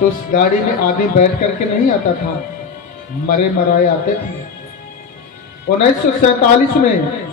तो उस गाड़ी में आदमी बैठ करके नहीं आता था, मरे मराए आते थे। 1947 में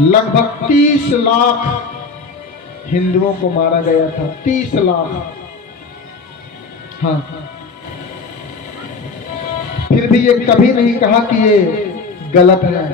लगभग 30 लाख हिंदुओं को मारा गया था। 30 लाख। हाँ, फिर भी ये कभी नहीं कहा कि ये गलत है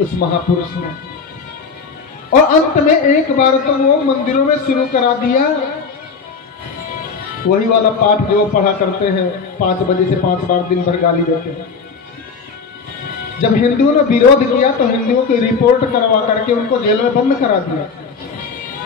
उस महापुरुष ने। और अंत में एक बार तो वो मंदिरों में शुरू करा दिया वही वाला पाठ जो पढ़ा करते हैं 5 बजे से 5 बार दिन भर गाली देते हैं। जब हिंदुओं ने विरोध किया तो हिंदुओं की रिपोर्ट करवा करके उनको जेल में बंद करा दिया।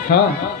हाँ,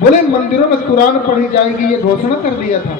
बोले मंदिरों में कुरान पढ़ी जाएगी ये घोषणा कर दिया था।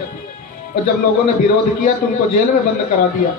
और जब लोगों ने विरोध किया तो उनको जेल में बंद करा दिया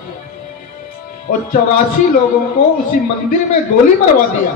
और 84 लोगों को उसी मंदिर में गोली मरवा दिया।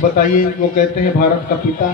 बताइए, वो कहते हैं भारत का पिता।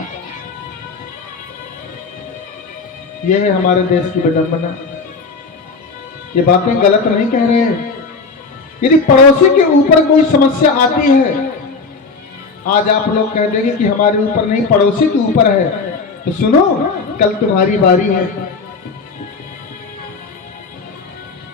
यह है हमारे देश की विडंबना। ये बातें गलत नहीं कह रहे हैं। यदि पड़ोसी के ऊपर कोई समस्या आती है, आज आप लोग कह देंगे कि हमारे ऊपर नहीं पड़ोसी के ऊपर है, तो सुनो, कल तुम्हारी बारी है।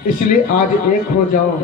इसलिए आज एक हो जाओ,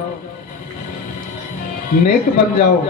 नेक बन जाओ।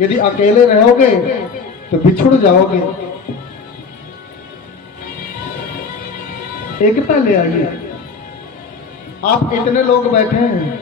यदि अकेले रहोगे तो बिछुड़ जाओगे। एकता ले आइए। आप इतने लोग बैठे हैं,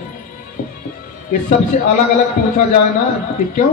ये सबसे अलग अलग पूछा जाए ना कि क्यों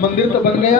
मंदिर तो बन गया।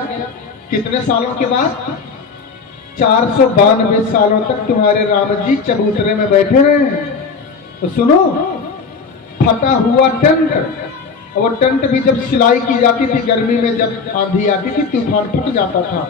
कितने सालों के बाद? 492 सालों तक तुम्हारे राम जी चबूतरे में बैठे रहे। तो सुनो, फटा हुआ टेंट, और वो टेंट भी जब सिलाई की जाती थी गर्मी में, जब आंधी आती थी, तूफान फट जाता था,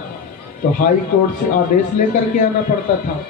तो हाई कोर्ट से आदेश लेकर के आना पड़ता था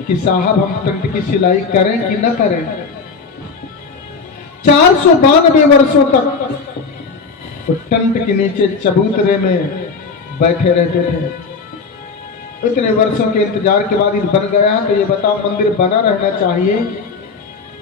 कि साहब हम टेंट की सिलाई करें कि न करें। 492 वर्षों तक वो टेंट के नीचे चबूतरे में बैठे रहते थे। इतने वर्षों के इंतजार के बाद ये बन गया, तो ये बताओ मंदिर बना रहना चाहिए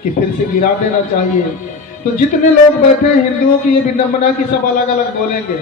कि फिर से गिरा देना चाहिए? तो जितने लोग बैठे हैं हिंदुओं की ये विडंबना की सब अलग अलग बोलेंगे,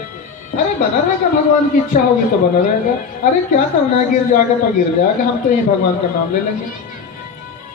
अरे बना रहेगा, भगवान की इच्छा होगी तो बना रहेगा। अरे क्या करना है, गिर जाएगा तो गिर जाएगा, हम तो यही भगवान का नाम ले लेंगे।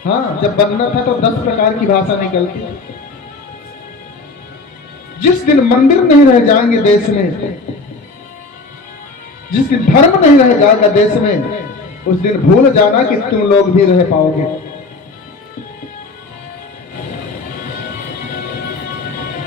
हाँ, जब बनना था तो 10 प्रकार की भाषा निकलती। जिस दिन मंदिर नहीं रह जाएंगे देश में, जिस दिन धर्म नहीं रह जाएगा देश में, उस दिन भूल जाना कि तुम लोग भी रह पाओगे।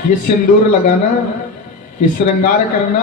ये सिंदूर लगाना, ये श्रृंगार करना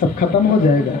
सब खत्म हो जाएगा।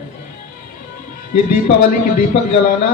ये दीपावली की दीपक जलाना,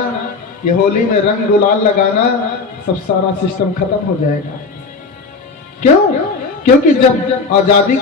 ये होली में रंग गुलाल लगाना, सब सारा सिस्टम खत्म हो जाएगा। क्यों? क्योंकि जब आजादी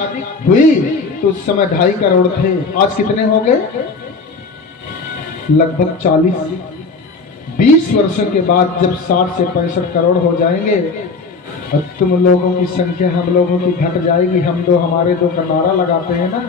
हुई तो उस समय 2.5 करोड़ थे। आज कितने हो गए? लगभग 40। 20 वर्षों के बाद जब 60 से 65 करोड़ हो जाएंगे और तुम लोगों की संख्या हम लोगों की घट जाएगी। हम दो हमारे दो का नारा लगाते हैं ना,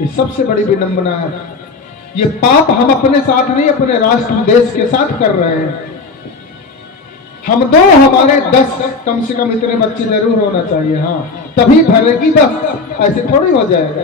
ये सबसे बड़ी विडंबना है। ये पाप हम अपने साथ नहीं, अपने राष्ट्र देश के साथ कर रहे हैं। हम दो हमारे 10 कम से कम इतने बच्चे जरूर होना चाहिए। हाँ, तभी भरेगी, बस ऐसे थोड़ी हो जाएगा।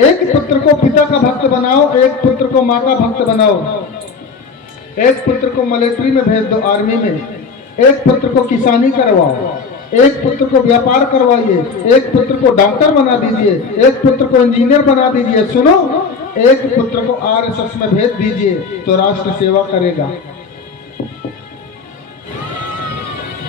एक पुत्र को पिता का भक्त बनाओ, एक पुत्र को माँ का भक्त बनाओ। एक पुत्र को मिलिट्री में भेज दो, आर्मी में। एक पुत्र को किसानी करवाओ, एक पुत्र को व्यापार करवाइए, एक पुत्र को डॉक्टर बना दीजिए, एक पुत्र को इंजीनियर बना दीजिए। सुनो, एक पुत्र को RSS में भेज दीजिए तो राष्ट्र सेवा करेगा।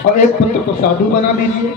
और एक पुत्र को साधु बना दीजिए।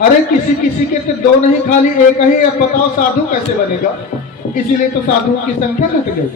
अरे किसी किसी के तो 2 नहीं, खाली एक ही। अब बताओ साधु कैसे बनेगा? इसीलिए तो साधुओं की संख्या घट गई,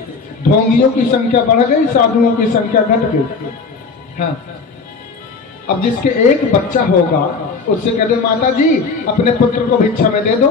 ढोंगियों की संख्या बढ़ गई, साधुओं की संख्या घट गई। हाँ, अब जिसके एक बच्चा होगा उससे कह दो माता जी अपने पुत्र को भिक्षा में दे दो,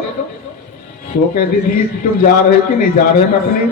तो वो कह दीजिए तुम जा रहे हो कि नहीं जा रहे हो, मैं अपनी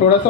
थोड़ा सा